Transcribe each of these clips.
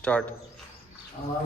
Start.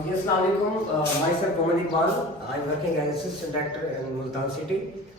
Yes, Assalamualaikum. Myself Mohammad Iqbal. I'm working as assistant director in Multan city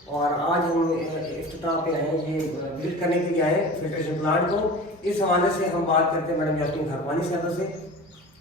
और आज हम इफ्तिताह पे आए हैं, ये विजिट करने के लिए आए हैं फिल्ट्रेशन प्लांट को। इस हवाले से हम बात करते हैं मैडम यास्मीन खरवानी साहब से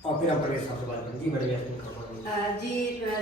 और फिर हम परवेज साहब से बात करें। जी मैडम यास्मीन खरवानी। जी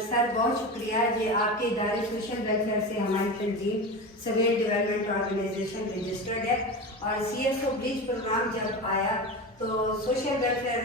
सर, बहुत शुक्रिया जी। आपके इदारे सोशल वेलफेयर से हमारी तंजीम सिविल डेवलपमेंट ऑर्गेनाइजेशन रजिस्टर्ड है और CSO ब्रिज प्रोग्राम जब आया तो सोशल वेलफेयर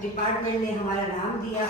डिपार्टमेंट ने हमारा नाम दिया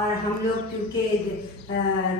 और हम लोग क्योंकि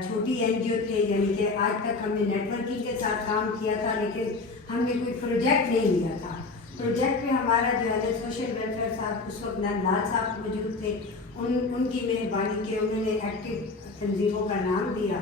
छोटी NGO थे, यानी कि आज तक हमने नेटवर्किंग के साथ काम किया था लेकिन हमने कोई प्रोजेक्ट नहीं लिया था। प्रोजेक्ट में हमारा जो है सोशल वेलफेयर साहब उस वक्त लाल साहब मौजूद थे, उनकी मेहरबानी के उन्होंने एक्टिव तंजीमों का नाम दिया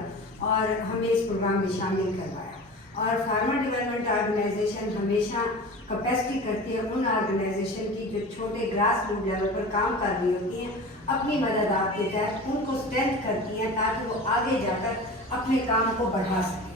और हमें इस प्रोग्राम में शामिल करवाया। और फार्मर डेवलपमेंट ऑर्गेनाइजेशन हमेशा कैपेसिटी करती है उन ऑर्गेनाइजेशन की जो छोटे ग्रास रूट लेवल पर काम कर रही होती हैं, अपनी मदद आपके तहत उनको स्ट्रेंथ करती हैं ताकि वो आगे जाकर अपने काम को बढ़ा सकें।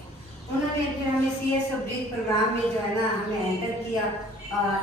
उन्होंने फिर हमें CSO ब्रिज प्रोग्राम में जो है ना हमें एंटर किया।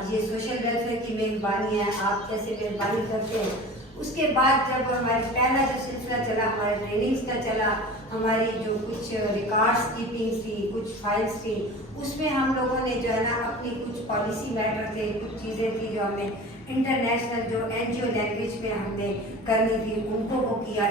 ये सोशल वेलफेयर की मेहरबानी है, आप कैसे मेहरबानी करते हैं। उसके बाद जब हमारा पहला जो सिलसिला चला, हमारे ट्रेनिंग्स का चला, हमारी जो कुछ रिकॉर्ड्स कीपिंग थी, कुछ फाइल्स थी, उसमें हम लोगों ने जो है ना अपनी कुछ पॉलिसी मैटर थे, कुछ चीज़ें थी जो हमें इंटरनेशनल जो NGO लैंग्वेज में हमने करनी थी उनको वो किया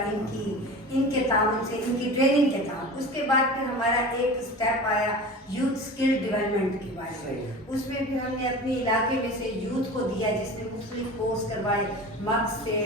इनके ताउन से, इनकी ट्रेनिंग के ताउन। उसके बाद फिर हमारा एक स्टेप आया यूथ स्किल डेवलपमेंट के बारे में। उसमें फिर हमने अपने इलाके में से यूथ को दिया जिसने मुख्तलिफ कोर्स करवाए, मक्स से,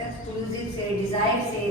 एक्सक्लूसिव से, डिज़ायर से,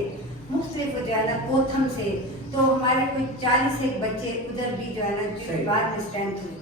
मुख्तलिफ जो है ना कोथम से। तो हमारे कोई 40 एक बच्चे उधर भी जो है ना बाद में स्ट्रेंथ हुए।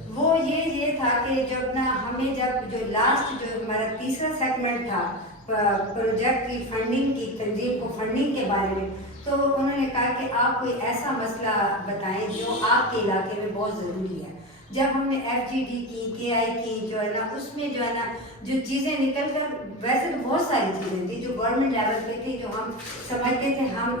वो ये था कि जब ना हमें जब जो लास्ट जो हमारा तीसरा सेगमेंट था प्रोजेक्ट की फंडिंग की तंजीम को फंडिंग के बारे में, तो उन्होंने कहा कि आप कोई ऐसा मसला बताएं जो आपके इलाके में बहुत ज़रूरी है। जब हमने FGD की, KI की जो है ना, उसमें जो है ना जो चीज़ें निकल कर, वैसे तो बहुत सारी चीज़ें थी जो गवर्नमेंट लेवल पे थी जो हम समझते थे हम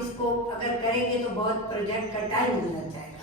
इसको अगर करेंगे तो बहुत प्रोजेक्ट का टाइम लग जाएगा,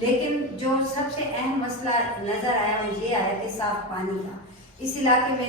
लेकिन जो सबसे अहम मसला नज़र आया वो ये आया कि साफ पानी का। इस इलाके में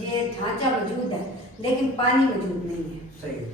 ये ढांचा मौजूद है लेकिन पानी मौजूद नहीं है।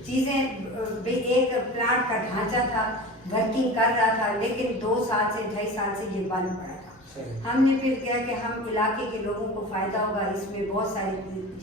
चीज़ें एक प्लांट का ढांचा था, वर्किंग कर रहा था, लेकिन 2 साल से 2.5 साल से ये बंद पड़ा था। हमने फिर किया कि हम इलाके के लोगों को फ़ायदा होगा, इसमें बहुत सारी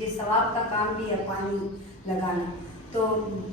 ये सवाब का काम भी है पानी लगाना। तो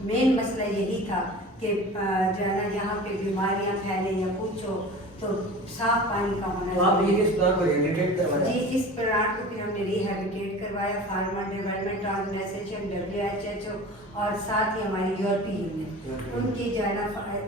मेन मसला यही था कि जो है ना यहाँ पे बीमारियाँ फैले या कुछ हो तो साफ पानी का होना। तो आप ये इस प्लांट को रिहेबिलिटेट करवाया? जी, इस प्लांट को फिर हमने रिहेबिलिटेट करवाया। फार्मर डेवलपमेंट ऑर्गेनाइजेशन, WHO और साथ ही हमारी यूरोपीय यूनियन, उनकी जो है ना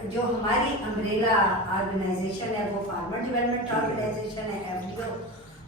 जो हमारी अम्ब्रेला ऑर्गेनाइजेशन है वो फार्मर डेवलपमेंट ऑर्गेनाइजेशन है FDO,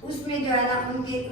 उसमें जो है ना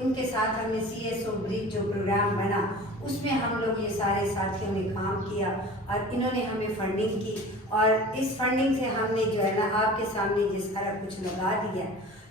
उनके साथ हमने CSO ब्रिज जो प्रोग्राम बना उसमें हम लोग ये सारे साथियों ने काम किया और इन्होंने हमें फंडिंग की और इस फंडिंग से हमने जो है ना आपके सामने ये सारा कुछ लगा दिया।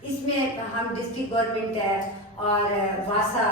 इसमें हम डिस्ट्रिक्ट गवर्नमेंट है और वासा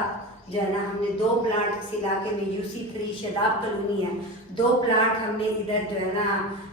जो है ना हमने 2 प्लांट इस इलाके में UC3 शदाब कॉलोनी है, 2 प्लांट हमने इधर जो है ना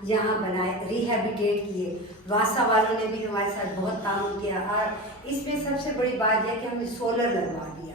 यहाँ बनाए, रिहेबिलिटेट किए। वासा वालों ने भी हमारे साथ बहुत काम किया और इसमें सबसे बड़ी बात यह कि हमने सोलर लगवा दिया।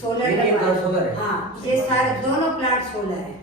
सोलर लगवा, हाँ, ये सारे दोनों प्लांट सोलर है,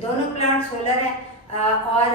दोनों प्लांट सोलर है। और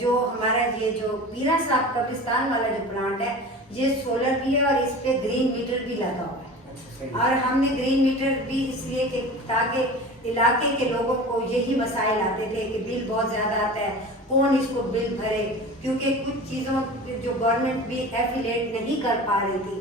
जो हमारा ये जो पीरा साहब कब्रिस्तान वाला जो प्लांट है ये सोलर भी है और इस पे ग्रीन मीटर भी लगा हुआ है। और हमने ग्रीन मीटर भी इसलिए कि ताकि इलाके के लोगों को यही मसाइल आते थे कि बिल बहुत ज़्यादा आता है, कौन इसको बिल भरे, क्योंकि कुछ चीज़ों जो गवर्नमेंट भी एफिलेट नहीं कर पा रही थी।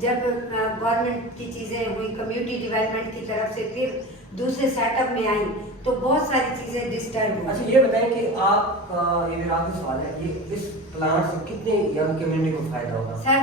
जब गवर्नमेंट की चीज़ें हुई कम्युनिटी डेवलपमेंट की तरफ से फिर दूसरे सेटअप में आई तो बहुत सारी चीज़ें डिस्टर्ब हुई। अच्छा, ये बताएं कि आप ये मेरा आखिरी सवाल है, ये इस प्लांट से कितने यंग कम्युनिटी को फायदा होगा? सर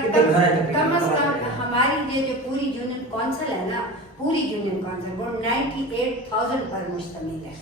कम से कम हमारी ये जो पूरी यूनियन काउंसिल है ना, पूरी यूनियन काउंसिल वो 98,000 पर मुश्तमिल है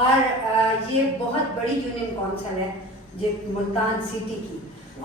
और ये बहुत बड़ी यूनियन काउंसिल है जो मुल्तान सिटी की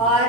और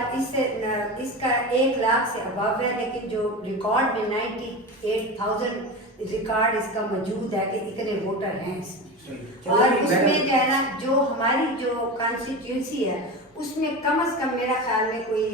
इसका 1 लाख से अबव है, लेकिन जो रिकॉर्ड में 98,000 रिकॉर्ड इसका मौजूद है कि इतने वोटर हैं इसमें। और उसमें जो है ना जो हमारी जो कॉन्स्टिट्यूंसी है उसमें कम से कम मेरा ख्याल में कोई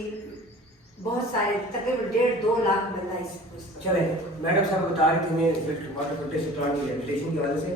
बहुत सारे तकरीबन 1.5-2 लाख बंदा इस चले मैडम साहब बता रहे थे हमें वाटर फिल्ट्रेशन प्लांट की रेपुटेशन की वजह से,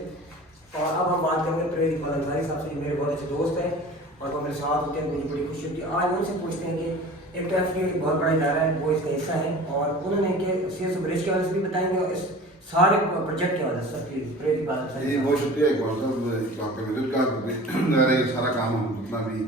और अब हम बात करेंगे प्रेम इकबाल अंसारी साहब से, मेरे बहुत अच्छे दोस्त हैं और वो मेरे साथ होते हैं, मुझे बड़ी खुशी होती है। आज उनसे पूछते हैं कि एक तो एफडीए एक बहुत बड़ा इदारा है, वो इसका हिस्सा है, और उन्होंने कि सीएसओ ब्रिज की वजह से भी बताएंगे और इस सारे प्रोजेक्ट की वजह से। प्लीज प्रेम इकबाल अंसारी। जी बहुत शुक्रिया इकबाल साहब आपके विजिट का। ये सारा काम हम जितना भी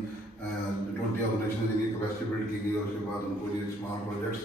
20 ऑर्गेनाइजेशन जिनकी कैपेसिटी बिल्ड की गई और उसके बाद उनको ये स्मार्ट प्रोजेक्ट्स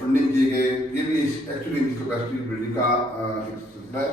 फंडिंग किए गए, ये भी एक्चुअली इनकी कैपेसिटी बिल्डिंग का एक सिलसिला है।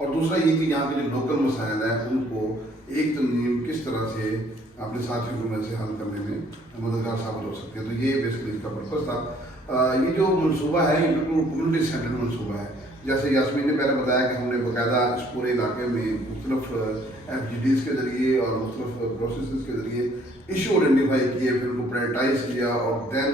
और दूसरा ये कि यहाँ के जो लोकल मसाइल हैं उनको एक तंजीम किस तरह से अपने साथियों को में से हल करने में मददगार साबित हो सकती है, तो ये बेसिकली इसका पर्पज़ था। ये जो मनसूबा है ये बिल्कुल कम्युनिटी सेंटर्ड मनसूबा है। जैसे यास्मीन ने पहले बताया कि हमने बाकायदा इस पूरे इलाके में मुख्तलिफ FGDs के ज़रिए और मुख्तलिफ प्रोसेस के ज़रिए इशू आइडेंटिफाई किए, फिर उनको प्रायोरिटाइज किया, और दैन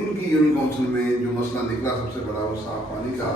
इनकी यूनियन काउंसिल में जो मसला निकला सबसे बड़ा वो साफ पानी का,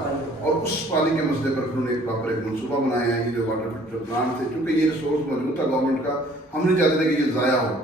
और उस पानी के मसले पर फिर उन्होंने एक प्रॉपर एक मनसूबा बनाया। ये जो वाटर फिल्टर प्लांट थे, क्योंकि ये रिसोर्स मौजूद था गवर्नमेंट का, हम नहीं चाहते थे कि ये ज़ाया हो।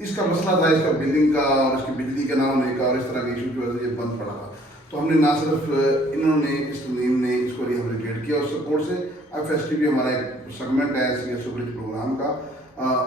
इसका मसला था इसका बिल्डिंग का और इसकी बिजली का ना होने का, और इस तरह के इशू की वजह से ये बंद पड़ा था। तो हमने ना सिर्फ इन्होंने इस तंजीम ने इसको रिहेबिलिटेट किया उस सपोर्ट से, FST भी हमारा एक सेगमेंट है सीएसओ ब्रिज प्रोग्राम का,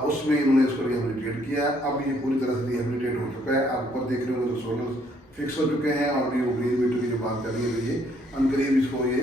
उसमें इन्होंने इसको रिहेबिलिटेट किया। अब ये पूरी तरह से रिहेबिलिटेट हो चुका है। आप ऊपर देख रहे हो तो सोलर फिक्स हो चुके हैं, और भी वो ग्रीन मीटर की जो बात कर रही है तो ये अनकरीब इसको ये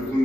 बिल्कुल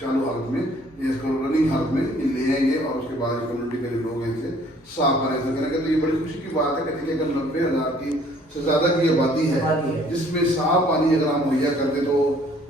चालू हालत में ये इसको रनिंग हालत में ले आएंगे, और उसके बाद कम्युनिटी के लोग हैं इसे साफ करें सकेंगे। तो ये बड़ी खुशी की बात है कि देखिए अगर 90,000 से ज़्यादा की आबादी है जिसमें साफ पानी अगर हम मुहैया कर दें, तो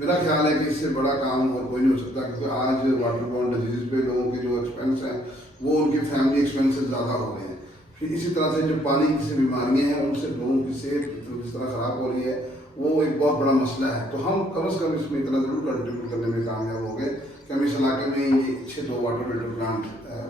मेरा ख्याल है कि इससे बड़ा काम और कोई नहीं हो सकता। क्योंकि आज वाटर बॉर्न डिजीज पे लोगों के जो एक्सपेंस हैं वो उनकी फैमिली एक्सपेंसेस ज़्यादा हो रहे हैं। फिर इसी तरह से जो पानी की से बीमारियाँ हैं उनसे लोगों की सेहत जिस तरह ख़राब हो रही है वो एक बहुत बड़ा मसला है। तो हम कम से कम इसमें इतना ज़रूर कंट्रीब्यूट करने में कामयाब हो गए कि हम इस इलाके में ये अच्छे 2 वाटर फिल्टर प्लांट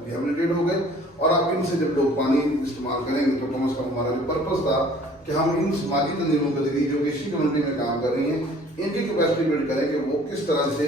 रिहेबिलिटेट हो गए, और अब इनसे जब लोग पानी इस्तेमाल करेंगे तो कम से कम हमारा जो पर्पज़ था कि हम इन समाजी तंजीमों के जरिए जो कि इसी कम्युनिटी में काम कर रही हैं इनकी कैपेसिटी बिल्ड करें कि वो किस तरह से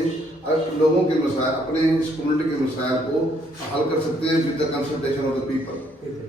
लोगों के मसाइल अपने इस कम्युनिटी के मसाइल को हल कर सकते हैं with the consultation of the people.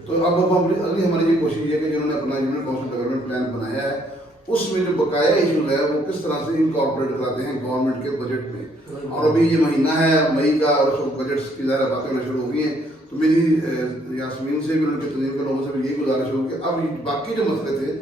तो अब अगली हमारी ये कोशिश है कि जिन्होंने अपना यूनियन काउंसिल डेवलपमेंट प्लान बनाया है उसमें जो बकाया इशूज है वो किस तरह से इनकॉर्पोरेट कराते हैं गवर्नमेंट के बजट में। और अभी ये महीना है मई का, और उसको बजट की ज़्यादा बातें होना शुरू हो गई हैं। तो मेरी यास्मीन से भी उनके तंजीम के लोगों से भी यही गुजारिश हो कि अब बाकी जो मसले थे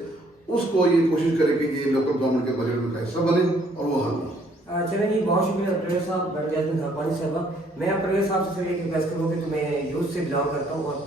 उसको ये कोशिश करें कि ये लोकल गवर्नमेंट के बजट में का हिस्सा बने और वो हल हो। चलें जी, बहुत शुक्रिया प्रवेश साहब, बरजाजमीन खाकवानी साहब। मैं अब प्रवेश साहब से एक रिक्वेस्ट करूँगी कि मैं यूथ से बिलोंग करता हूँ और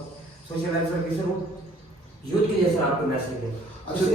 सोशल वेलफेयर ऑफिसर हूँ। यूथ के जैसे आपको मैसेज है अच्छा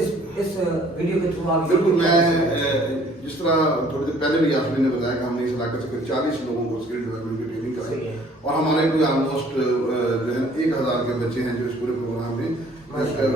इस वीडियो के थ्रू आप। बिल्कुल, मैं जिस तरह थोड़ी देर पहले भी यास्मीन ने बताया कि हमने इस इलाके से कुछ 40 लोगों को स्किल डेवलपमेंट की ट्रेनिंग कराई, और हमारे कोई ऑलमोस्ट जो है 1000 के बच्चे हैं जो इस पूरे प्रोग्राम में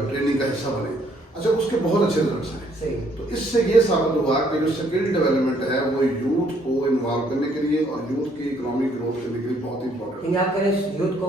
ट्रेनिंग का हिस्सा बने। अच्छा, उसके बहुत अच्छे रिजल्ट्स हैं। तो इससे ये साबित हुआ कि जो स्किल डेवलपमेंट है वो यूथ को इन्वॉल्व करने के लिए और यूथ की इकोनॉमिक ग्रोथ करने के लिए बहुत इंपॉर्टेंट है। आप करें यूथ को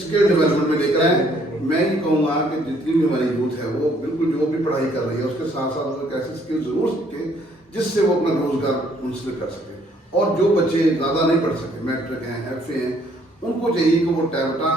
स्किल डेवलपमेंट में लेकर आए। मैं ये कहूँगा कि जितनी भी हमारी यूथ है वो बिल्कुल जो भी पढ़ाई कर रही है उसके साथ साथ वो ऐसी स्किल जरूर सीखें जिससे वो अपना रोजगार मुंसलिक कर सके। और जो बच्चे ज़्यादा नहीं पढ़ सके, मैट्रिक हैं, FA हैं, उनको चाहिए कि वो टैबटा,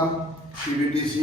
CBTC,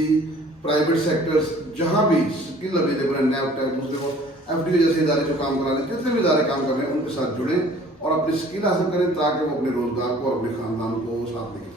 प्राइवेट सेक्टर्स जहाँ भी स्किल अवेलेबल है, NAPTEP, दूसरे को FDO जैसे इदारे जो काम करा रहे हैं, जितने भी इदारे काम कर रहे हैं उनके साथ जुड़ें और अपनी स्किल हासिल करें ताकि वो अपने रोजगार को और अपने खानदान को साथ लेकर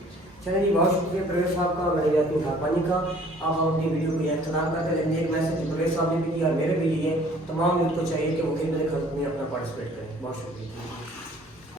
चलिए जी, बहुत शुक्रिया प्रवेश साहब का, मेरी यास्मीन खाकवानी का। आप अपनी वीडियो को इख्तिताम करते हैं, लेकिन एक मैसेज प्रवेश साहब ने भी किया और मेरे भी लिए तमाम यूथ को चाहिए कि वो खेल में अपना पार्टिसिपेट करें। बहुत शुक्रिया।